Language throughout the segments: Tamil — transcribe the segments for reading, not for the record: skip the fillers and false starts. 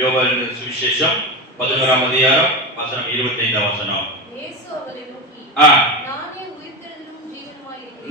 யோவான் சுவிசேஷம் 11ஆம் அதிகாரம் வசனம் 25ஆம் வசனம். இயேசு அவரை நோக்கி,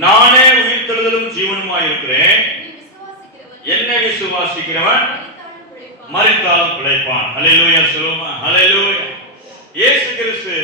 நானே உயிர்த்தெழுதலும் ஜீவனுமாய் இருக்கிறேன். என்னை விசுவாசிக்கிறவன் மரித்தாலும் பிழைப்பான். ஹல்லேலூயா சொல்லுமா. ஹல்லேலூயா. இயேசு கிறிஸ்து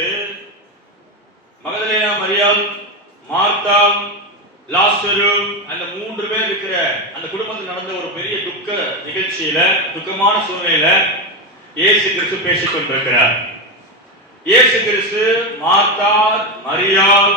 மகதலேனா மரியாள், மார்த்தாள், லாசரு அந்த 3 பேர் இருக்கிற அந்த குடும்பத்தில் நடந்த ஒரு பெரிய துக்க நிகழ்ச்சியில, துக்கமான சூழ்நிலையில இயேசு கிறிஸ்து பேசிக் கொண்டிருக்கிறார். இயேசு கிறிஸ்து மார்த்தாள், மரியாள்,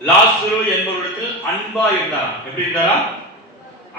லாசரு என்பவரிடத்தில் அன்பா இருந்தார். எப்படி இருந்தாரா?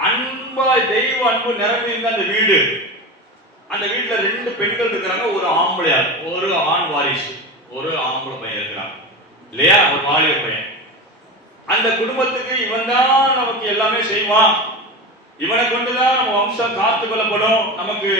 அன்பா, தெய்வ அன்பு நிரம்பி இருந்த அந்த வீடு. அந்த வீட்டுல 2 பெண்கள் இருக்கிறாங்க, ஒரு ஆம்பளையார், ஒரு ஆண் வாரிசு, ஒரு ஆம்பளை பையன் இருக்கிறான் இல்லையா, ஒரு வாலிப பையன். அந்த குடும்பத்துக்கு இவன் தான் நமக்கு எல்லாமே செய்வான், இவனை கொண்டுதான் நம்ம வம்சம் காத்து கொள்ளப்படும், நமக்கு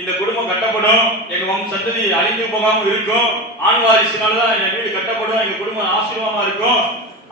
இந்த குடும்பம் கட்டப்படும், எங்க வம்ச சந்ததி அழிந்து போகாம இருக்கும், ஆண் வாரிசுனாலதான் எங்க வீடு கட்டப்படும், எங்க குடும்பம் ஆசீர்வாதமா இருக்கும்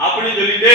அப்படின்னு சொல்லிட்டு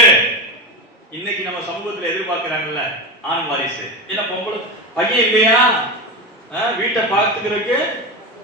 இன்னைக்கு நம்ம சமூகத்துல எதிர்பார்க்கிறாங்கல்ல ஆண் வாரிசு. என்ன பொம்பளை பையன் இல்லையா, வீட்டை பார்த்துக்கிறதுக்கு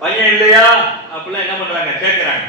பையன் இல்லையா அப்படிலாம் என்ன பண்றாங்க, கேட்கிறாங்க.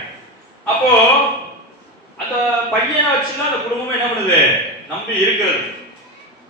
அப்போ அந்த பையனை வச்சுதான் அந்த குடும்பம் என்ன பண்ணுது, நம்பி இருக்கிறது.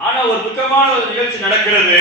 ஆனா ஒரு துக்கமான ஒரு நிகழ்ச்சி நடக்கிறது.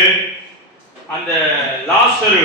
அந்த லாசரு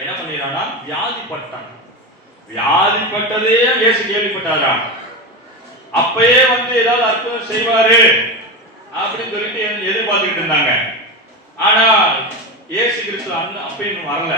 என்ன பண்ணிடுறான்னா வியாதிப்பட்டான். வியாதிப்பட்டதே இயேசு கேள்விப்பட்டாராம். அப்பயே ஏதாவது அற்புதம் செய்வாரு அப்படின்னு சொல்லிட்டு எதிர்பார்த்துக்கிட்டு இருந்தாங்க. ஆனா இயேசு கிறிஸ்து அப்பயும் வரல.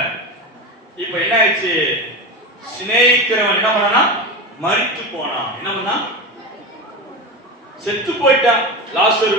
இப்ப என்ன ஆயிடுச்சு, சிநேகிக்கிறவன் என்ன பண்ணா மரித்து போனான். என்ன பண்ணா, செத்து போயிட்டான் லாசரு.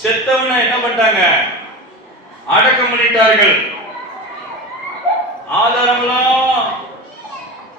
செத்தவனை என்ன பண்ணிட்டாங்க, அடக்கம் பண்ணிட்டார்கள். ஆதாரம்லாம்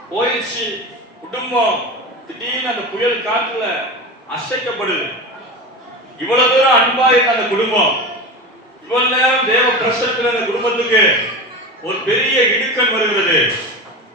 போயிடுச்சு. குடும்பம் திடீர்னு அந்த புயல் காற்றுல அசைக்கப்படுது. இவ்வளவு தூரம் அன்பா இருந்த அந்த குடும்பம், இவ்வளவு நேரம் தேவ பிரசனத்தில் அந்த குடும்பத்துக்கு ஒரு பெரிய இடுக்கன் வருகிறது.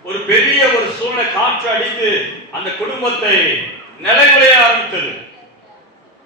ஒரு பெரிய ஒரு சூழ்நிலை காற்று அடித்து அந்த குடும்பத்தை நிலைகுலைய ஆரம்பித்தது.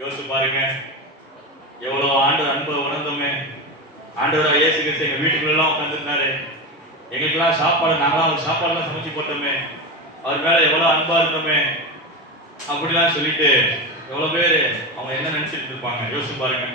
யோசிச்சு பாருங்க, எவ்வளவு ஆண்டு அன்பை உணர்ந்தோமே. ஆண்டவராக இயேசு கிறிஸ்து எங்க வீட்டுக்குள்ள எல்லாம் உட்கார்ந்துருந்தாரு, எங்களுக்கெல்லாம் சாப்பாடு, நாங்களாம் அவர் சாப்பாடுலாம் சமைச்சு போட்டோமே, அவர் மேல எவ்வளவு அன்பா இருந்தோமே அப்படிலாம் சொல்லிட்டு எவ்வளவு பேரு அவங்க என்ன நினைச்சிட்டு இருப்பாங்க. யோசிச்சு பாருங்க.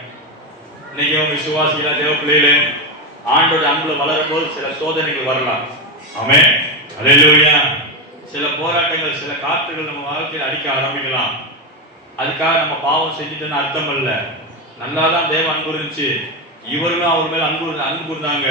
இன்னைக்கு அவங்க விசுவாசிகளா தேவ பிள்ளைகளே, ஆண்டோட அன்புல வளரும் போது சில சோதனைகள் வரலாம். ஆமென். அல்லேலூயா. சில போராட்டங்கள், சில காற்றுகள் நம்ம வாழ்க்கையில் அடிக்க ஆரம்பிக்கலாம். அதுக்காக நம்ம பாவம் செஞ்சுட்டோன்னு அர்த்தம் இல்ல. நல்லாதான் தேவ அன்பு இருந்துச்சு, இவர்களும் அவர் மேல அன்பு கூர்ந்தாங்க.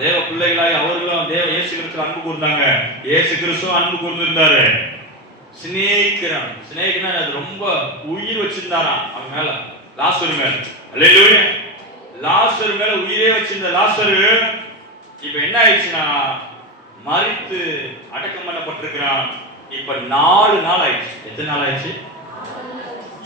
தேவ பிள்ளைகளாய் அவர்களும் தேவ இயேசு கிறிஸ்து அன்பு கூர்ந்தாங்க. இயேசு கிறிஸ்துவும் அன்பு கூர்ந்திருந்தாரு. சிநேகிக்கிறான். அது ரொம்ப உயிர் வச்சிருந்தாராம் அவன் மேல, லாசரு மேல. அல்லேலூயா. லாசரு மேல உயிரே வச்சிருந்த லாசரு இப்ப என்ன ஆயிடுச்சுன்னா மரித்து அடக்கம் பண்ணப்பட்டிருக்கிறான். இப்ப 4 நாள் ஆயிடுச்சு. எத்தனை நாள் ஆயிடுச்சு?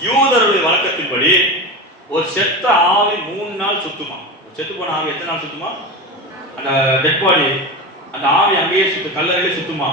யூதருடைய வழக்கத்தின்படி ஒரு செத்த ஆவி 3 நாள் சுத்துமா. செத்து போன ஆவி எத்தனை நாள் சுத்துமா? அந்த டெட் பாடி, அந்த ஆவி அங்கேயே கல்லறையிலே சுத்துமா.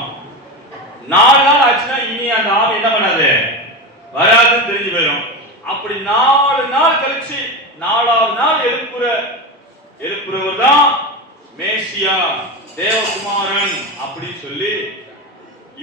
4 நாள் ஆச்சுன்னா இனி அந்த ஆவி என்ன பண்ணாது, வராதுன்னு தெரிஞ்சு போயிடும். அப்படி 4 நாள் கழிச்சு 4ஆவது நாள் எழுப்புறவர் தான் மேசியா, தேவகுமாரன் அப்படின்னு சொல்லி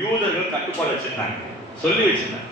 யூதர்கள் கட்டுப்பாடு வச்சிருந்தாங்க, சொல்லி வச்சிருந்தாங்க.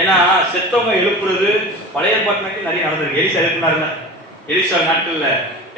ஏன்னா செத்தவங்க எழுப்புறது பழைய ஏற்பாட்டு நிறைய நடந்திருக்கு. எலிசா எழுப்பினார்ல, எலிசா நாட்கள்ல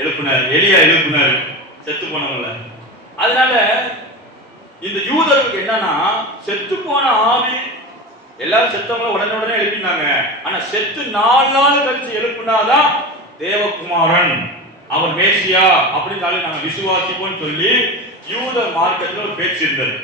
எழுப்பினார், எலியா எழுப்பினார் செத்து போனவங்கள. அதனால இந்த யூதர்களுக்கு என்னன்னா, செத்து போன ஆவி எல்லாரும் செத்தவங்கள உடனே எழுப்பினாங்க. ஆனா செத்து 4 நாள் கழிச்சு எழுப்பினாதான் தேவகுமாரன், அவர் மேசியா அப்படின்னு நாங்க விசுவாசிப்போம் சொல்லி யூத மார்க்கத்தில் ஒரு பேச்சு இருந்தது.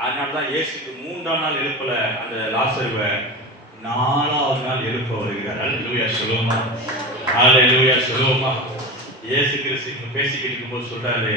அதனாலதான் இயேசுக்கு 3ஆம் நாள் எழுப்பல அந்த லாசருவை, 4ஆவது நாள் எழுப்ப வருகிறார். அல்லேலூயா சொல்லுவோமா. அல்லேலூயா சொல்லுவோமா. இயேசு கிறிஸ்து பேசிக்கிட்டு இருக்கும்போது சொல்றாரு,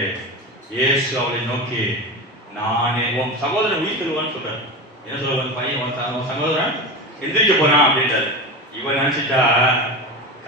இயேசு அவளை நோக்கி, நானே உன் சகோதரன் உயிர் தருவான்னு சொல்றாரு. என்ன சொல்லுவாங்க, பையன் உன் சகோதரன் எந்திரிக்க போறான் அப்படின்றாரு. இவன் நினைச்சிட்டா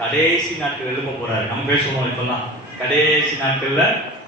கடைசி நாட்கள் எழுப்ப போறாரு. நம்ம பேசுவோம் இப்பெல்லாம், கடைசி நாட்கள்ல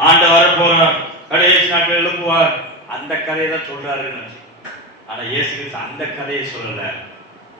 ஆண்டவர் வர போறார், கடைசி நாட்கள் எழுப்புவார், அந்த கதையை தான் சொல்றாருன்னு. ஆனா இயேசு கிறிஸ்து அந்த கதையை சொல்லல,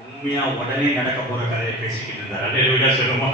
உண்மையா உடனே நடக்க போற கதையை பேசிக்கிட்டு இருந்தார். அல்லேலூயா சொல்லுமா.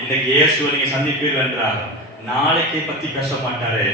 இன்னைக்கு இயேசுவை நீங்க சந்திப்பீர்கள் என்றால் நாளைக்கு பத்தி பேச மாட்டாரு.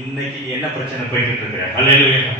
இன்னைக்கு என்ன பிரச்சனை போயிட்டு இருக்கிற? ஹல்லேலூயா,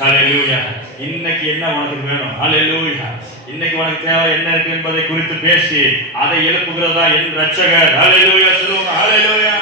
ஹல்லேலூயா. இன்னைக்கு என்ன உனக்கு வேணும்? ஹல்லேலூயா. இன்னைக்கு உனக்கு தேவை என்ன இருக்கு என்பதை குறித்து பேசி அதை எழுப்புகிறதா என் ரட்சகர். ஹல்லேலூயா சொல்லுங்க. ஹல்லேலூயா.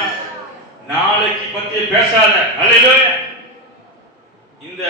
நாளைக்கு பத்தி பேசாத. ஹல்லேலூயா. இந்த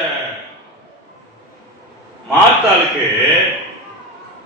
மார்த்தாளுக்கு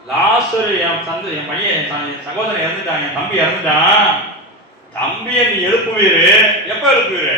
லாசரு என் தந்தை, என் பையன், என் சகோதரன் இறந்துட்டான், என் தம்பி இறந்துட்டான், தம்பியை நீ எழுப்புவீரு. எப்ப எழுப்புவீரு?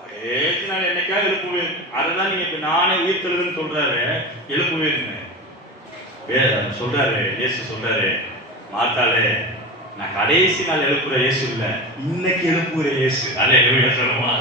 கடைசி நாள் என்னைக்காவது எழுப்புவீர். அதுதான் நீங்க இப்ப நானே உயிர் தெழுதுன்னு சொல்றாரு. எழுப்புவீருங்க சொல்றாரு. இயேசு சொல்றாரு, மார்த்தாளே, நான் கடைசி நாள் எழுப்புற இயேசு இல்ல, இன்னைக்கு எழுப்புற இயேசு. அல்லேலூயா சொல்லுமா.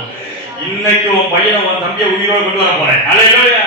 இன்னைக்கு உன் பையனை, உன் தம்பியை உயிரோடு கொண்டு வர போறேன். அல்லேலூயா.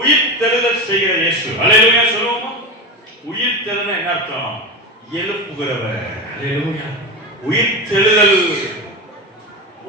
உயிர் தெழுதல் செய்கிற இயேசு. அல்லேலூயா சொல்லுவோமா. உயிர் தெழுதல் என்ன அர்த்தம்? எழுப்புகிறவர். அல்லேலூயா. உயிர் தெழுதல்,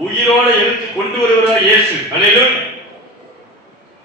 உயிரோட எழுத்து கொண்டு வருகிறார் இயேசு. அல்லேலூயா.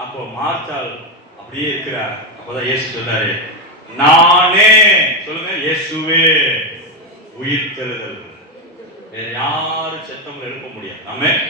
அப்போ மார்த்தாள் அப்படியே இருக்கிறார். அப்பதான் இயேசு சொல்றாரு, நானே, சொல்லுங்க, இயேசுவே உயிர் தெழுதல். வேற யாரும் செத்தவங்களை எழுப்ப முடியாது. ஆமென்.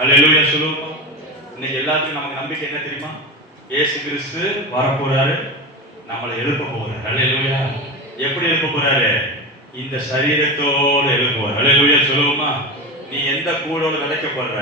அல்லேலூயா சொல்லுவோம். இன்னைக்கு எல்லாத்துக்கும் நமக்கு நம்பிக்கை என்ன தெரியுமா? இயேசு கிறிஸ்து வரப்போறாரு, நம்மளை எழுப்ப போறாரு. அல்லேலூயா. எப்படி எழுப்ப போறாரு? இந்த சரீரத்தோடு எழுப்புவார். அல்லேலூயா சொல்லுவோமா. நீ எந்த கூடோட விதைக்கப்படுற?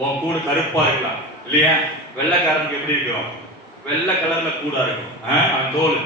உன் கூடு கருப்பா இருக்கலாம் இல்லையா? வெள்ளைக்காரனுக்கு எப்படி இருக்கும்? வெள்ளை கலர்ல கூடா இருக்கும் அவன் தோல்.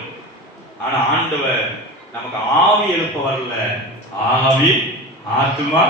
ஆனா ஆண்டவர் நமக்கு ஆவி எழுப்ப வரல. ஆவி, ஆத்துமா,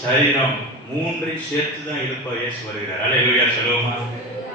சரீரம் மூன்றையும் சேர்த்துதான் எழுப்ப இயேசு வருகிறார். அல்லேலூயா சொல்லுவோமா.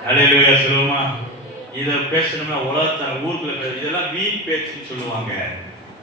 அல்லேலூயா சொல்லுவோமா. இதை பேசணும்னா உலகத்தை ஊருக்குள்ள இதெல்லாம் வீண் பேச்சுன்னு சொல்லுவாங்க.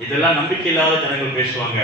இதெல்லாம் நம்பிக்கை இல்லாத ஜனங்கள் பேசுவாங்க.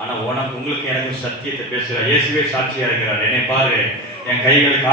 ஆனா உங்களுக்கு எனக்கு சத்தியத்தை பேசுறார். இயேசுவே சாட்சியா இருக்கிறார். என்னை பாரு, என் கைகள்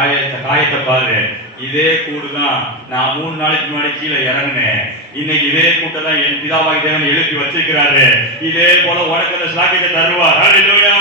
காயத்தை பாரு. இதே கூடுதான் நான் 3 நாளைக்கு முன்னாடி கீழே இறங்கினேன். இன்னைக்கு இதே கூட்டம் தான் என் பிதாவாகி தேவன் எழுப்பி வச்சிருக்கிறாரு. இதே போல உனக்கு அந்த சாக்கியத்தை தருவார். அல்லேலூயா.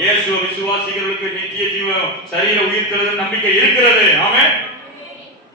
இயேசுவை விசுவாசிக்கிறவர்களுக்கு நித்திய ஜீவன், சரீர உயிர் தெழுதல் நம்பிக்கை இருக்கிறது. ஆமென்.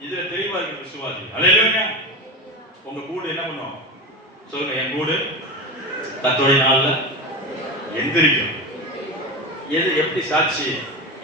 இதுல தெளிவா இருக்கு விசுவாசி. அல்லேலூயா. உங்க கூடு என்ன பண்ணும்? சொல்லுங்க. என் கூடு கர்த்தருடைய நாள்ல எந்திரிக்கும். எது எப்படி சாட்சி?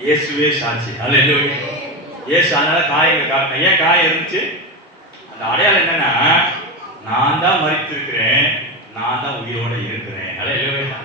இயேசுவே சாட்சி. அல்லேலூயா. இயேசு அதனால காயங்கள் காட்டின. ஏன் காயம் இருந்துச்சு? அந்த அடையாளம் என்னன்னா, நான் தான் மரித்திருக்கிறேன், நான் தான் உயிரோட இருக்கிறேன். அல்லேலூயா.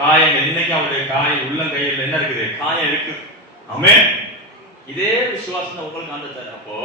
காயங்கள் இன்னைக்கு அவருடைய காயம் உள்ளங்கையில் என்ன இருக்குது? காயம் இருக்கு. ஆமென். இதே விசுவாசம் தான் உங்களுக்கு அந்த தர. அப்போ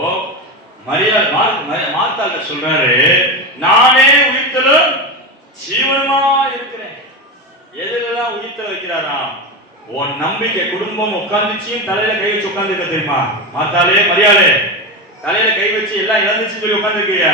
மார்த்தாள்கிட்ட சொல்றாரு, நானே உயிர்த்தலும் ஜீவனுமா இருக்கிறேன். எதுலாம் உயிர்த்தல் வைக்கிறாராம்? உன் நம்பிக்கை குடும்பம் உட்கார்ந்துச்சியும் தலையில கை வச்சு உட்கார்ந்துருக்க தெரியுமா? மார்த்தாளே, மரியாளே, தலையில கை வச்சு எல்லாம் இழந்துச்சு சொல்லி உட்கார்ந்துருக்கியா?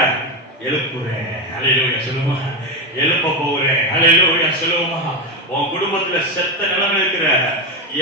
எழுப்புறேன். அல்லேலூயா சொல்லுமா. எழுப்ப போகிறேன். அல்லேலூயா சொல்லுமா. உன் குடும்பத்துல செத்த நிலைமை இருக்கிற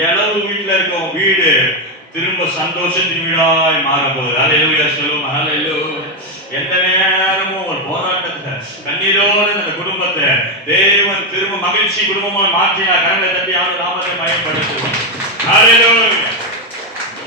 இளவு வீட்டுல இருக்க உன் வீடு திரும்ப சந்தோஷத்தின் வீடாய் மாற போகுது. அல்லேலூயா சொல்லுமா. அல்லேலூயா. எந்த நேரமும் ஒரு போராட்டத்தை கண்ணீரோடு அந்த குடும்பத்தை தேவன் திரும்ப மகிழ்ச்சி குடும்பமா மாற்றினார். கரங்களை தட்டி ஆண்டு நாமத்தை மயப்படுத்துவோம். அல்லேலூயா.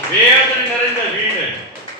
வேதனை நிறைந்த வீடு,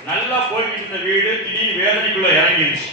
நல்லா போய்கிட்டு இருந்த வீடு திடீர்னு வேதனைக்குள்ள இறங்கிடுச்சு.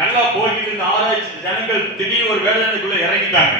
நல்லா போய்கிட்டு இருந்த ஆராய்ச்சி ஜனங்கள் திடீர்னு ஒரு வேதனைக்குள்ள இறங்கிட்டாங்க.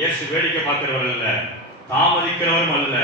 இயேசு வேடிக்கை பார்க்கிறவர் அல்ல, தாமதிக்கிறவரும் அல்ல.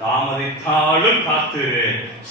தாமதித்தாலும் காத்துரு,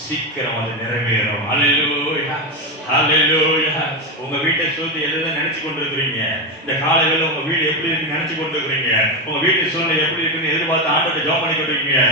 சீக்கிரம் அது நிறைவேறும். அல்லேலூயா. அல்லேலூயா. உங்க வீட்டை சொல்லி எல்லாம் நினைச்சு கொண்டிருக்கிறீங்க. இந்த காலையில உங்க வீடு எப்படி இருக்குன்னு நினைச்சு கொண்டிருக்கிறீங்க. உங்க வீட்டு சூழ்நிலை எப்படி இருக்குன்னு எதிர்பார்த்து ஆண்டவரை ஜெபம் பண்ணி கொண்டிருக்கீங்க.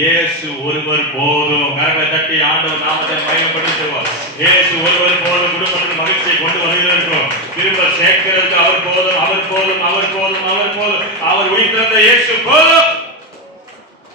இயேசு ஒருவர் போதும். கரங்களை தட்டி ஆண்டவர் நாமத்தை மகிமைப்படுத்துவோம். இயேசு ஒருவர் போதும். குடும்பத்துக்கு மகிழ்ச்சியை கொண்டு வருவதற்கும் திரும்ப சேர்க்கிறதுக்கு அவர் போதும், அவர் போதும், அவர் போதும், அவர் போதும். அவர் உயிர் தந்த இயேசு போதும்.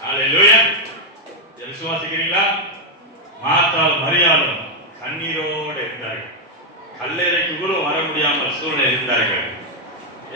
அல்லேலூயா. விசுவாசிக்கிறீங்களா? மார்த்தாள் மரியாளும் கண்ணீரோடு இருந்தார்கள். கல்லறைக்கு கூட வர முடியாமல் சூழ்நிலை இருந்தார்கள்.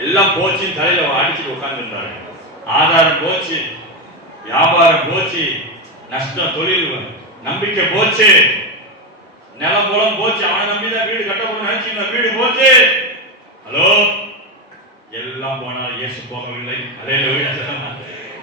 எல்லாம் போச்சு, தலையில அடிச்சுட்டு உட்கார்ந்து இருந்தார்கள். ஆதாரம் போச்சு, வியாபாரம் போச்சு, நஷ்டம், தொழில் நம்பிக்கை போச்சு, நிலம் புலம் போச்சு. அவனை நம்பிதான் வீடு கட்டப்படும் நினைச்சு வீடு போச்சு. ஹலோ, எல்லாம் போனால் இயேசு போகவில்லை. அல்லேலூயா.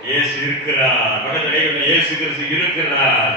இயேசு இருக்கிறார். இயேசு கிறிஸ்து இருக்கிறார்.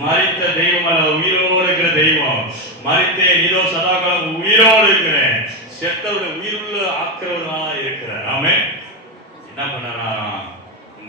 மரித்த தெய்வம் அல்ல, உயிரோடு இருக்கிற தெய்வம். மரித்தேன், இதோ சதாகாலம் உயிரோடு இருக்கிறேன். செத்தவருடைய உயிருள்ள ஆக்கிறவர்களா இருக்கிறார். ஆமென். என்ன பண்ணாரா?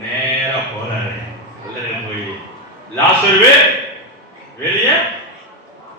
நேரா போறாரு. கல்லறையில் போய் லாசருவே வெளியே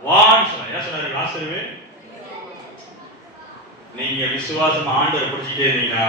வான்னு சொன்னார். என்ன சொன்னாரு? லாசருவே. நீங்க விசுவாசம் ஆண்டவரை பிடிச்சிட்டே இருந்தீங்கன்னா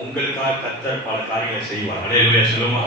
உங்களுக்காக கர்த்தர் பல காரியங்களை செய்வார். அல்லேலூயா சொல்லுமா.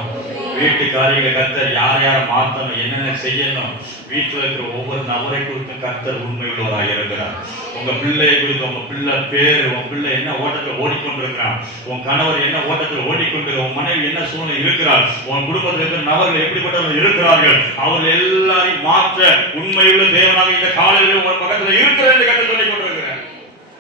வீட்டு காரியங்களை கர்த்தர் யார் யாரை மாற்றணும், என்னென்ன செய்யணும், வீட்டில் இருக்கிற ஒவ்வொரு நபரை குறித்தும் கர்த்தர் உண்மை உள்ளவராக இருக்கிறார். உங்க பிள்ளையை குறித்து, உங்க பிள்ளை பேரு, உன் பிள்ளை என்ன ஓட்டத்தில் ஓடிக்கொண்டிருக்கிறான், உன் கணவர் என்ன ஓட்டத்தில் ஓடிக்கொண்டிருக்கிறார், உன் மனைவி என்ன சூழ்நிலை இருக்கிறார், உன் குடும்பத்தில் இருக்கிற நபர்கள் எப்படிப்பட்டவர்கள் இருக்கிறார்கள், அவர்கள் எல்லாரையும் மாற்ற உண்மையுள்ள தேவனாக இந்த காலையில் உங்கள் பக்கத்தில் இருக்கிற என்று கர்த்தர் சொல்லிக் கொண்டிருக்கிறார்.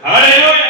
அல்லேலூயா.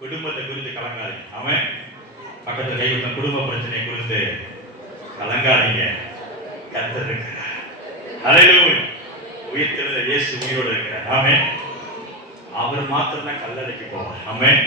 குடும்பத்தை குறித்து கலங்காதீங்க. அவன் பக்கத்தில் கைவிட்ட குடும்ப பிரச்சனை குறித்து கலங்காதீங்க. கர்த்தர் இருக்கிறார். அல்லேலூயா. உயிர்த்தெழுந்த இயேசு உயிரோடு இருக்கிறார். ஆமென். அவர் மாத்திரம் தான் கல்லறைக்கு போவார். ஆமென்.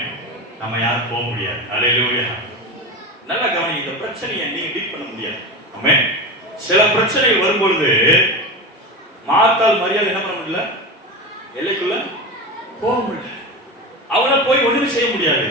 நம்ம யாரும் போக முடியாது. அல்லேலூயா. நல்லா கவனிங்க. இந்த பிரச்சனையை நீங்க டீல் பண்ண முடியாது. ஆமென். சில பிரச்சனைகள் வரும்பொழுது மார்த்தாள் மரியாதை என்ன பண்ண முடியல, எல்லைக்குள்ள போக முடியல. அவளை போய் ஒண்ணுமே செய்ய முடியாது.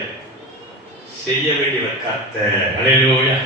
செய்ய வேண்டியவர் கர்த்தர். அல்லேலூயா.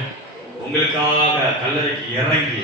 உங்களுக்காக கல்லறைக்கு இறங்கி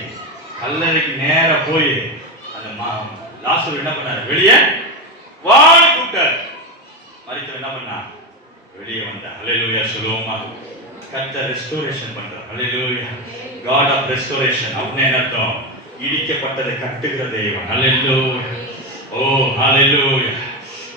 கல்லறைக்கு நேரா போய் அந்த லாசரு என்ன பண்ணாரு? வெளியே வான்னு கூப்பிட்டார். மரித்தவர் என்ன பண்ணா? வெளியே வந்தார். அல்லேலூயா சொல்லுவோமா. கர்த்தர் ரெஸ்டோரேஷன் பண்றார். அல்லேலூயா. God of restoration. அப்படின்னா என்ன அர்த்தம்? இடிக்கப்பட்டதை கட்டுகிற தெய்வம். அல்லேலூயா. ஓ அல்லேலூயா.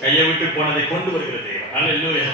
கையை விட்டு போனதை கொண்டு வருகிற தெய்வம். அல்லேலூயா.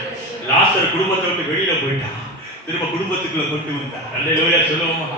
லாசர் குடும்பத்தை விட்டு வெளியில போயிட்டான், திரும்ப குடும்பத்துக்குள்ள கொண்டு வந்தார். அல்லேலூயா சொல்லுவோமா.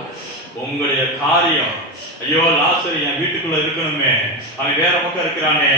உங்களுடைய காரியம், ஐயோ லாசர் என் வீட்டுக்குள்ள இருக்கணுமே, அவன் வேற பக்கம் இருக்கிறானே,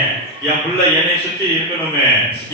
என் பிள்ளை என்னை சுற்றி இருக்கணுமே,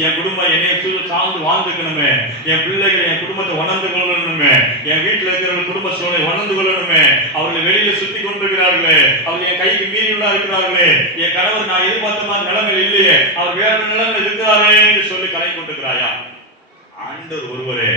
என் குடும்பம் என்னை சுற்றி சார்ந்து வாழ்ந்துக்கணுமே, என் பிள்ளைகள் என் குடும்பத்தை உணர்ந்து கொள்ளணுமே, என் வீட்டில் இருக்கிற குடும்ப சூழலை உணர்ந்து கொள்ளணுமே, அவர்கள் வெளியில சுத்தி கொண்டிருக்கிறார்களே, அவர்கள் என் கைக்கு மீறியுள்ளா இருக்கிறார்களே, என் கணவர் நான் எதிர்பார்த்த மாதிரி நிலைமை இல்லையே, அவர் வேற நிலைமை இருக்கிறாரே என்று சொல்லி கலை கொண்டிருக்கிறாயா? ஆண்டவர் ஒருவரே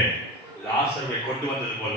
லாசரை கொண்டு வந்தது போல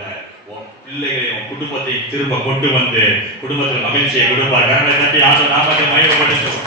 உன் பிள்ளைகளை உன் குடும்பத்தை திரும்ப கொண்டு வந்து குடும்பத்தில் மகிழ்ச்சியை கொடுப்பார். கரங்களை தட்டி ஆண்டவர் நாமத்தை மகிமைப்படுத்தும்.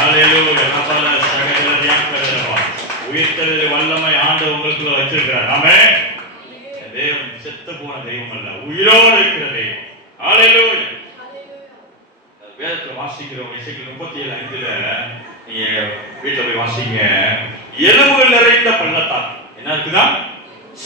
அல்லேலூயா. உயிர்த்தெழுதல் வல்லமை ஆண்டவர் உங்களுக்குள்ள வச்சிருக்கிறார். ஆமென். தேவன் செத்து போன தெய்வம் அல்ல, உயிரோடு இருக்கிற தெய்வம். அல்லேலூயா. வேதத்துல வாசிக்கிறோம். இசைக்கு 37:5 நீங்க வீட்டுல போய் வாசிங்க. எலும்புகள் நிறைந்த பள்ளத்தாக்கு என்ன இருக்குதா?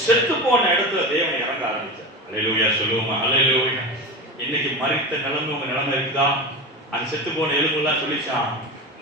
செத்து போன இடத்துல தேவன் இறங்க ஆரம்பிச்சார். அல்லேலூயா சொல்லுவோமா. அல்லேலூயா. இன்னைக்கு மரித்த நிலைமை உங்க நிலைமை இருக்குதா? அந்த செத்து போன எலும்புலாம் சொல்லிச்சான்,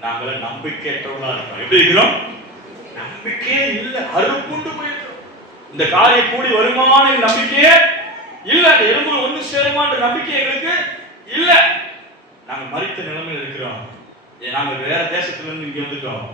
நாங்கள நம்பிக்கையற்றவர்களா இருக்கோம். எப்படி இருக்கிறோம்? நம்பிக்கையே இல்ல, அறுப்புண்டு போயிருக்கிறோம். இந்த காரியம் கூடி வருமான நம்பிக்கையே இல்ல, அந்த எலும்பு ஒண்ணு சேருமான்ற நம்பிக்கை எங்களுக்கு இல்ல. நாங்க மரித்த நிலைமையில் இருக்கிறோம். நாங்க வேற தேசத்துல இருந்து இங்க வந்துட்டோம்.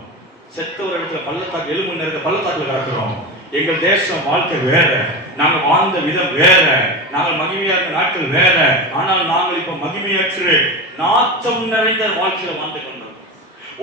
செத்த ஒரு இடத்துல பள்ளத்தாக்கு, எலும்பு நிறைந்த பள்ளத்தாக்குல கிடக்கிறோம். எங்கள் தேசம் வாழ்க்கை வேற, நாங்க வாழ்ந்த விதம் வேற, நாங்கள் மகிமையாக நாட்கள் வேற. ஆனால் நாங்கள் இப்ப மகிமையற்று நாத்தம் நிறைந்த வாழ்க்கையில வாழ்ந்து கொண்டோம்.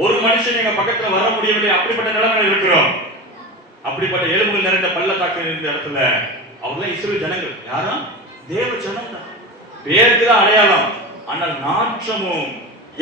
ஒரு மனுஷன் எங்க பக்கத்துல வர முடியவில்லை, அப்படிப்பட்ட நிலைமையில இருக்கிறோம். அப்படிப்பட்ட எலும்புகள் நிறைந்த பள்ளத்தாக்கு இருந்த இடத்துல அவங்களாம் இஸ்ரவேல் ஜனங்கள். யாரும் தேவ ஜனம் தான், பேருக்கு தான் அடையாளம். ஆனால் நாற்றமும்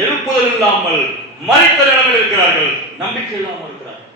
எழுப்புதல் இல்லாமல் மரித்த நிலைமையில் இருக்கிறார்கள், நம்பிக்கை இல்லாமல் இருக்கிறார்கள்.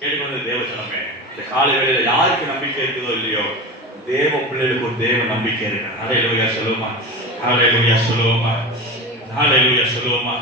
கேட்டுக்கொண்டு தேவ ஜனமே, இந்த காலை வேளையில யாருக்கு நம்பிக்கை இருக்குதோ இல்லையோ, தேவ பிள்ளைகளுக்கு ஒரு தேவ நம்பிக்கை இருக்கு. ஹல்லேலூயா சொல்லுவோமா. ஹல்லேலூயா சொல்லுவோமா. ஹல்லேலூயா சொல்லுவோமா.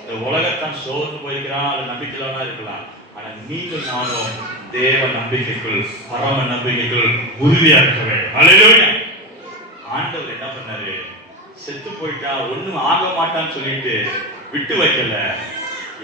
இந்த உலகத்தான் சோர்ந்து போயிருக்கிறான், அது நம்பிக்கையில இருக்கலாம். ஆனா நீங்கள் நானும் தேவ நம்பிக்கைக்குள், பரம நம்பிக்கைக்குள் உறுதியா இருக்க வேண்டும். ஹல்லேலூயா. ஆண்டவர் என்ன பண்ணாரு? செத்து போயிட்டா ஒண்ணும் ஆக மாட்டான்னு சொல்லிட்டு விட்டு வைக்கல,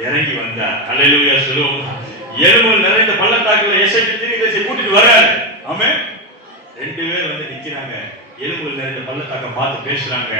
இறங்கி வந்தார். ஹல்லேலூயா சொல்லுவோமா. எலும்புகள் நிறைந்த பள்ளத்தாக்குல எசேக்கியேல் தீர்க்கதரிசி கூட்டிட்டு வர்றாரு. ஆமென். 2 பேர் வந்து நிக்கிறாங்க, எலும்புகள் நிறைந்த பள்ளத்தாக்க பார்த்து பேசுறாங்க.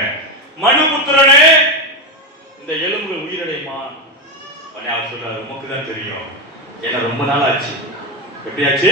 மனுபுத்திரனே, இந்த எலும்புகள் உயிரடையுமா? அவர் சொல்றாரு, உமக்கு தான் தெரியும், ஏன்னா ரொம்ப நாள் ஆச்சு. எப்படியாச்சு?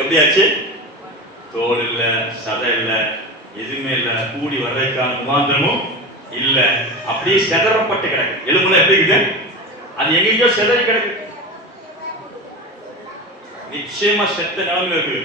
எப்படியாச்சு? தோல் இல்ல, சதை இல்ல, எதுவுமே இல்ல, கூடி வர்றதுக்கான முகாந்திரமும் இல்ல, அப்படியே செதறப்பட்டு கிடக்கு. எலும்புல எப்படி இருக்குது? அது எங்கேயோ செதறி கிடக்கு. நிச்சயமா செத்த நிலைமையில இருக்கு.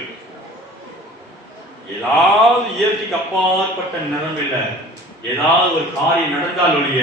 ஏதாவது இயற்கைக்கு அப்பாற்பட்ட நிலைமையில ஏதாவது ஒரு காரியம் நடந்தால் ஒழிய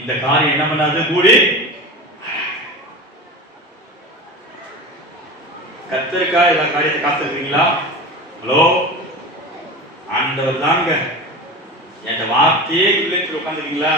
இந்த காரியம் என்ன பண்ணாது? கூடி கர்த்தருக்காக எல்லா காரியத்தை காத்திருக்கீங்களா? ஹலோ, ஆண்டவர் தாங்க என் வார்த்தையே இல்லைன்னு உட்காந்துருக்கீங்களா?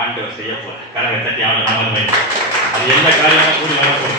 ஆண்டவர் செய்ய போற கரவை தட்டி ஆண்டவர் அது எந்த காரியமும் கூடி வரப்போம்.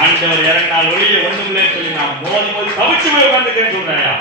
ஆண்டவர் இறங்கினால் ஒளிய ஒண்ணும் இல்லைன்னு சொல்லி நான் மோதி மோதி தவிச்சு போய் உட்காந்துக்கிறேன்னு சொல்றேன்.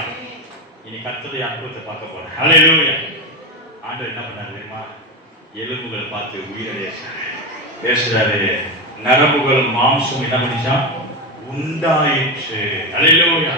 இனி கர்த்தருடைய அற்புதத்தை பார்க்க போறேன். ஹல்லேலூயா. ஆண்டவர் என்ன பண்ணாரு தெரியுமா? எலும்புகளை பார்த்து உயிரை பேசுறாரு. நரம்புகள் மாம்சம் என்ன பண்ணிச்சா? உண்டாயிற்று. ஹல்லேலூயா.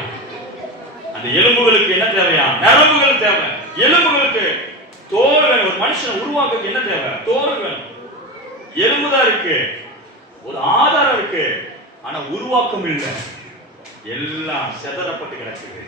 அந்த எலும்புகளுக்கு என்ன தேவையா? நரம்புகள் தேவை. எலும்புகளுக்கு தோல் வேணும். ஒரு மனுஷனை உருவாக்க என்ன தேவை? தோல் வேணும். எலும்புதான் இருக்கு, ஒரு ஆதாரம் இருக்கு, ஆனா உருவாக்கம் இல்லை. எல்லாம் செதறப்பட்டு கிடக்குது.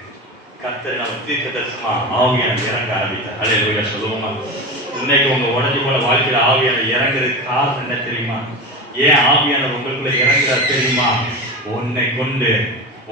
கர்த்தர் நம்ம தீர்க்கதரிசனமா ஆவியான இறங்க ஆரம்பித்தார். ஹல்லேலூயா சொல்லுவோமா? இன்னைக்கு உங்க உடஞ்சு போன வாழ்க்கையில ஆவியான இறங்குறதுக்கு காரணம் என்ன தெரியுமா? ஏன் ஆவியான உங்களுக்குள்ள இறங்குறார் தெரியுமா? உன்னை கொண்டு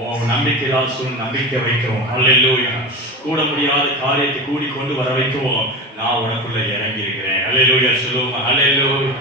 உன் நம்பிக்கையால் சூழ் நம்பிக்கை வைக்கவும், ஹல்லேலூயா, கூட முடியாத காரியத்தை கூடி கொண்டு வர வைக்கவும் நான் உனக்குள்ள இறங்கி இருக்கிறேன். ஹல்லேலூயா சொல்லுவோமா? ஹல்லேலூயா.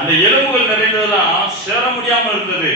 அந்த எலும்புகள் நிறைந்ததெல்லாம் சேர முடியாம இருந்தது.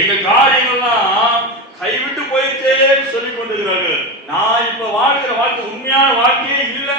எங்க காரியங்கள்லாம் கைவிட்டு போயிட்டே சொல்லிக் கொண்டிருக்கிறார்கள். நான் இப்ப வாழ்கிற வாழ்க்கை உண்மையான வாழ்க்கையே இல்லை.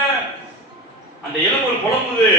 அந்த எலும்புகள் புலம்புது.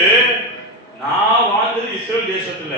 நான் வாழ்ந்தது இஸ்ரேல் தேசத்துல,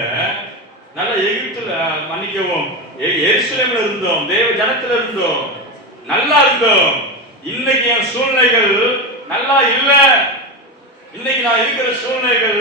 நல்ல எகிப்துல, மன்னிக்கவும் எருசலேம்ல இருந்தோம், தேவ ஜனத்துல இருந்தோம், நல்லா இருந்தோம். இன்னைக்கு என் சூழ்நிலைகள் நல்லா இல்ல. இன்னைக்கு நான் இருக்கிற சூழ்நிலைகள்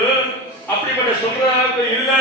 அப்படிப்பட்ட சொல்றாங்க இல்ல.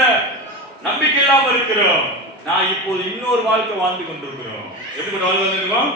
நம்பிக்கை இல்லாம இருக்கிறோம். நான் இப்போது இன்னொரு வாழ்க்கை வாழ்ந்து கொண்டிருக்கிறோம். எப்படிப்பட்ட வாழ்க்கை வந்திருக்கோம்?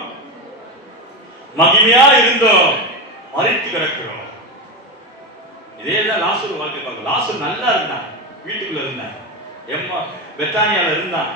மகிமையா இருந்தோம், மறித்து கிடக்கிறோம். இதேதான் லாசரு வாழ்க்கை பார்க்க. லாசரு நல்லா இருந்தான், வீட்டுக்குள்ள இருந்தான், எம்மா பெத்தானியால இருந்தான்,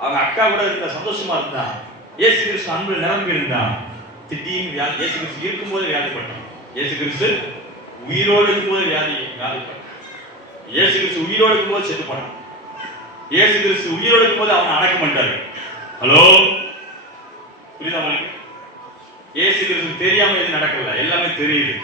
அவங்க அக்கா கூட இருந்த சந்தோஷமா இருந்தான். இயேசு கிறிஸ்து அன்பு நிரம்பி இருந்தான். திடீர்னு வியாதி. இயேசு கிறிஸ்து இருக்கும்போது வியாதிப்பட்டான். இயேசு கிறிஸ்து உயிரோடு இருக்கும்போது வியாதிப்பட்டான். இயேசு கிறிஸ்து உயிரோடு இருக்கும்போது செத்து போனான். இயேசு கிறிஸ்து உயிரோடு இருக்கும்போது அவனை அடக்கம் பண்ணிட்டாரு. ஹலோ, புரியுதா உங்களுக்கு? இயேசு கிறிஸ்து தெரியாம எதுவும் நடக்கல, எல்லாமே தெரியுது.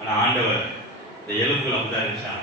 ஆனா ஆண்டவர் இந்த எலும்புகள் அப்படிதான் இருந்துச்சா?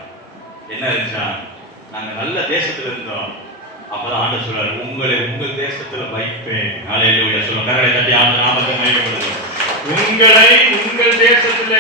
என்ன இருந்துச்சா? நாங்க நல்ல தேசத்துல இருந்தோம். அப்பதான் ஆண்டவர் சொல்றாரு, உங்களை உங்கள் தேசத்துல வைப்பேன். ஹல்லேலூயா சொல்லுங்க. கரங்களை தட்டி ஆண்டவர் நாமத்தை மகிமைப்படுத்துங்க. உங்களை உங்கள் தேசத்துல,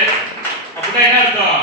அப்படின்னா என்ன அர்த்தம்?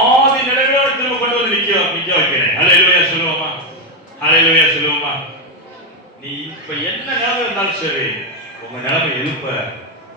ஆதி நிலையோடு திரும்ப கொண்டு வந்து நிக்க வைக்கிறேன். ஹல்லேலூயா சொல்லுவோமா? ஹல்லேலூயா சொல்லுவோமா? நீ இப்ப என்ன நிலைமை இருந்தாலும் சரி, உங்க நிலைமை எழுப்ப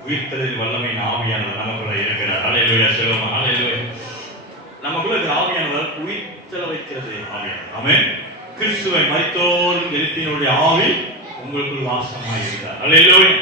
உயிர்த்தலின் வல்லமை ஆவியானவர் நமக்குள்ள இருக்கிறார். ஹல்லேலூயா சொல்லுவோமா? ஹல்லேலூயா. நமக்குள்ள இருக்கிற ஆவியானவர் உயிர்த்தல வைக்கிறது ஆவியானவர். ஆமென். கிறிஸ்துவை மரித்தோரும் எழுப்பினுடைய ஆவி உங்களுக்குள் வாசமாய் இருக்கிறார். ஹல்லேலூயா.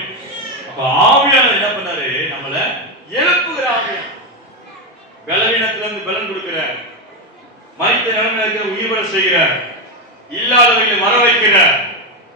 அப்ப ஆவியானவர் என்ன பண்ணாரு? நம்மள எழுப்புகிற ஆவியானவர். பலவீனத்திலிருந்து பலன் கொடுக்கிறார். மரித்த நிலைமையில உயிர்வர செய்கிறார். இல்லாதவர்களை வர வைக்கிறார்.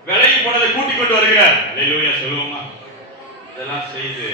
விலகி போனதை கூட்டிக் கொண்டு வருகிறார். ஹல்லேலூயா சொல்லுவோமா? இதெல்லாம் செய்து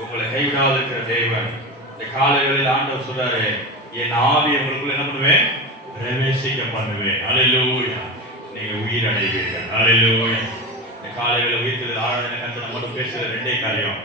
உங்களை கைவிடாத இருக்கிற தேவன் இந்த காலைகளில் ஆண்டவர் சொல்றாரு, என் ஆவி உங்களுக்குள்ள என்ன பண்ணுவேன்? பிரவேசிக்க பண்ணுவேன். ஹல்லேலூயா. நீங்க உயிர் அடைவீர்கள். ஹல்லேலூயா. இந்த காலைகளில் உயிர்த்தெழுந்த ஆராதனை கர்த்தர் நம்மோடு பேசுகிற ரெண்டே காரியம்.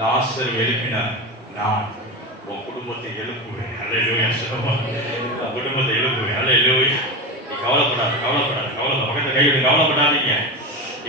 லாசரு எழுப்பினார், நான் உன் குடும்பத்தை எழுப்புவேன். ஹல்லேலூயா சொல்லுவோம். உன் குடும்பத்தை எழுப்புவேன். ஹல்லேலூயா. நீ கவலைப்படாத, கவலைப்படாத, பக்கத்துல கைவிடு, கவலைப்படாதீங்க.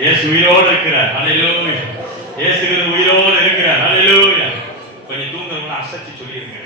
இயேசு உயிரோடு இருக்கிறார். ஹல்லேலூயா. இயேசு உயிரோடு இருக்கிறார். ஹல்லேலூயா. கொஞ்சம் தூங்குறவங்க அசைச்சு சொல்லிருங்க.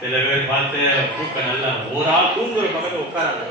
சில பேர் பார்த்து தூக்க நல்லா, ஒரு ஆள் தூங்குற பக்கத்துல உட்காராது,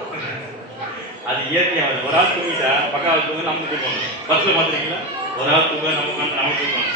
அது இயற்கையாக. ஒரு ஆள் தூங்கிட்டா பக்கம் தூங்க நமக்கு தூக்கணும். பஸ்ல பாத்துருக்கீங்களா? ஒரு ஆள் தூங்க நமக்கு தூக்கணும்.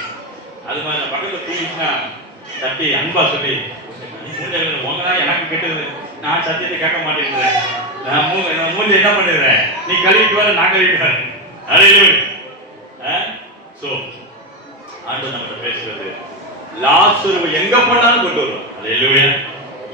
அது மாதிரி பக்கத்துல தூங்கிச்சுன்னா தட்டி அன்பா சொல்லி, உங்கதான் எனக்கு கெட்டது, நான் சத்தியத்தை கேட்க மாட்டேங்கிறேன், நான் மூஞ்சி என்ன பண்ணிடுறேன், நீ கழுவிட்டு வர, நான் கழுவிட்டு. சோ ஆண்டவர் நம்ம பேசுறது, லாசருவை எங்க பண்ணாலும் கொண்டு வரும். ஹல்லேலூயா.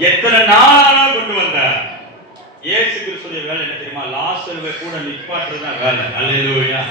எத்தனை நாள் கொண்டு வந்தார். இயேசு கிறிஸ்துவின் வேலை என்ன தெரியுமா? லாசருவை கூட நிப்பாட்டுறதுதான் வேலை. ஹல்லேலூயா.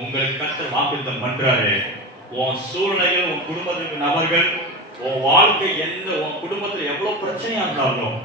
உங்களுக்கு கர்த்தர் வாக்குத்தத்தம் பண்றாரு. உன் சூழ்நிலைகள், உன் குடும்பத்துக்கு நபர்கள், உன் வாழ்க்கை எந்த, உன் குடும்பத்துல எவ்வளவு பிரச்சனையா இருந்தாலும்,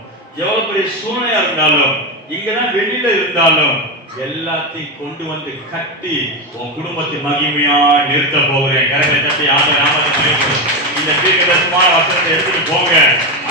எவ்வளவு பெரிய சூழ்நிலையா இருந்தாலும், இங்கதான் வெளியில இருந்தாலும், எல்லாத்தையும் கொண்டு வந்து கட்டி உன் குடும்பத்தை மகிமையா நிறுத்த போகிறேன். கரங்களை தட்டி ஆண்டவர் நாமத்தை மகிமைப்படுத்துங்க. இந்த தீர்க்கதரிசனமான வசனத்தை எடுத்துட்டு போங்க.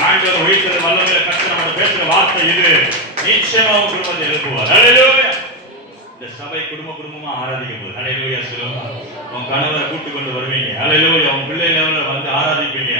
ஆண்டவர் உயிர்த்தெழுந்த வல்லமையில கர்த்தர் நம்ம பேசுற வார்த்தை இது. நிச்சயமா உன் குடும்பத்தை எழுப்புவார். ஹல்லேலூயா. இந்த சபை குடும்பமா ஆராதிக்க போகுது. ஹல்லேலூயா சொல்லுங்க. உன் கணவரை கூட்டு கொண்டு வருவீங்க. ஹல்லேலூயா. உன் பிள்ளைகளை வந்து ஆராதிப்பீங்க.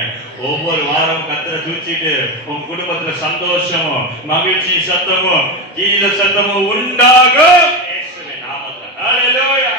ஒவ்வொரு வாரம் கர்த்தரை துதிச்சிட்டு உன் குடும்பத்துல சந்தோஷமும் மகிழ்ச்சி சத்தமும் கீத சத்தமும் உண்டாகும் இயேசுவின் நாமத்தில். ஹல்லேலூயா.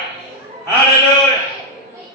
ஹல்லேலூயா.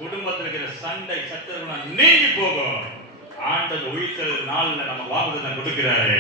குடும்பத்தில் இருக்கிற சண்டை சச்சரவுலாம் நீங்கி போகும். ஆண்டவர் உயிர்த்தெழுந்த நாள்ல நம்ம வாக்குத்தத்தம் கொடுக்கிறாரு.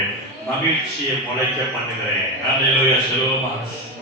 மகிழ்ச்சியை முளைக்க பண்ணுகிறேன். ஹல்லேலூயா சொல்லுவோமா.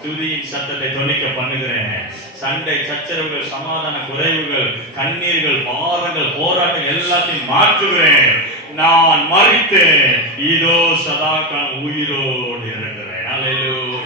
துதியின் சத்தத்தை தொனிக்க பண்ணுகிறேன். சண்டை சச்சரவுகள் சமாதான குறைவுகள் கண்ணீர்கள் பாரங்கள் போராட்டங்கள் எல்லாத்தையும் மாற்றுகிறேன். நான் மரித்தேன், இதோ சதாகாலம் உயிரோடு இருக்கிறேன். ஹல்லேலூயா.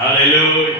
ஹல்லேலூயா.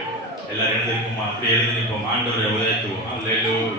எல்லாரும் எழுந்திருக்குமா? அப்படி எழுதி நிற்போம். ஆண்டவரை உயர்த்துவோம். ஹல்லேலூயா.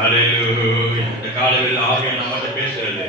ஹல்லேலூயா. இந்த காலையில் ஆவியானவர் நம்மகிட்ட பேசுறது.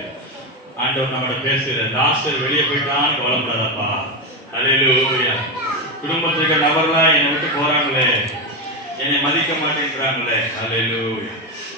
ஆண்டவர் நம்மகிட்ட பேசுறது. லாசர் வெளியே போயிட்டான்னு கவலைப்படாதப்பா. ஹல்லேலூயா. குடும்பத்துக்கு நபர்லாம் என்னை விட்டு போறாங்களே, என்னை மதிக்க மாட்டேங்கிறாங்களே. ஹல்லேலூயா.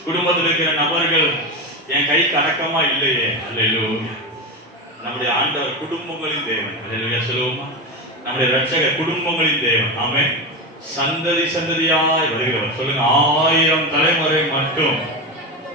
குடும்பத்தில் இருக்கிற நபர்கள் என் கைக்கு அடக்கமா இல்லையே. ஹல்லேலூயா. நம்முடைய ஆண்டவர் குடும்பங்களின் தேவன். ஹல்லேலூயா சொல்லுவோமா. நம்முடைய ரட்சகர் குடும்பங்களின் தேவன். ஆமென். சந்ததி சந்ததியாய் வருகிறவர். சொல்லுங்க. 1000 தலைமுறை மட்டும்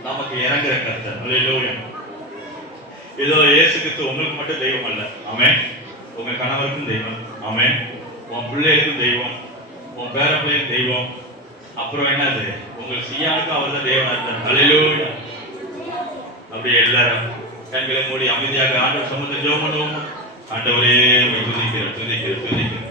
நமக்கு இறங்குற கர்த்தர். ஹல்லேலூயா. ஏதோ இயேசு கிறிஸ்து உங்களுக்கு மட்டும் தெய்வம் அல்ல. ஆமென். உங்க கணவருக்கும் தெய்வம். ஆமென். உன் பிள்ளைகளுக்கும் தெய்வம், உன் பேர பிள்ளைகளுக்கு தெய்வம். அப்புறம் என்னது, உங்கள் சியானுக்கும் அவர் தான் தேவனா இருந்தார். ஹல்லேலூயா. அப்படியே எல்லாரும் கண்களை மூடி அமைதியாக ஆண்டவர் சமூகத்தை ஜெபம் பண்ணுவோம். ஆண்டவரே துதிக்கிறோம் துதிக்கிறோம் துதிக்கிறோம்.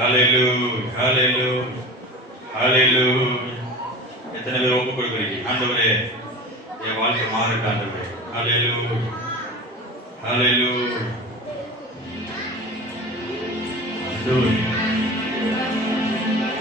ஹல்லேலூயா. ஹல்லேலூயா. ஹல்லேலூயா. எத்தனை பேர் ஒப்பு கொடுக்குறீங்க? ஆண்டவரே என் வாழ்க்கை மாறட்டும். ஆண்டவரே. ஹல்லேலூயா. ஹல்லேலூயா.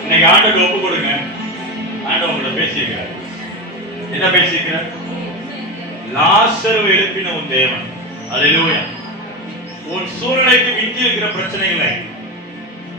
இன்னைக்கு ஆண்டவருக்கு ஒப்பு கொடுங்க. ஆண்டவர் உங்களை பேசியிருக்கிறார். என்ன பேசியிருக்கிறார்? லாசருவை எழுப்பின உன் தேவன். ஹல்லேலூயா. உன் சூழ்நிலைக்கு மிஞ்சி இருக்கிற பிரச்சனைகளை,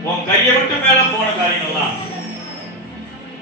உன் கையை விட்டு மேல போன காரியங்கள்லாம்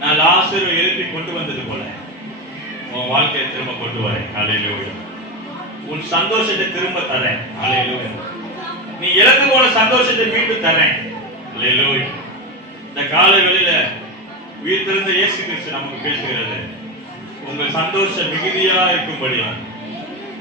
நான் லாசருவை எழுப்பி கொண்டு வந்தது போல உன் வாழ்க்கையை திரும்ப கொண்டு வரேன். ஹல்லேலூயா. உன் சந்தோஷத்தை திரும்ப தரேன். ஹல்லேலூயா. நீ இழந்து போன சந்தோஷத்தை மீண்டும் தரேன். ஹல்லேலூயா. இந்த காலை வேளையில உயிர்த்தெழுந்த இயேசு கிறிஸ்து நமக்கு பேசுகிறது. உங்கள் சந்தோஷம் மிகுதியா இருக்கும்படி,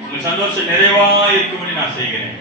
உங்கள் சந்தோஷம் நிறைவா இருக்கும்படி நான் செய்கிறேன்.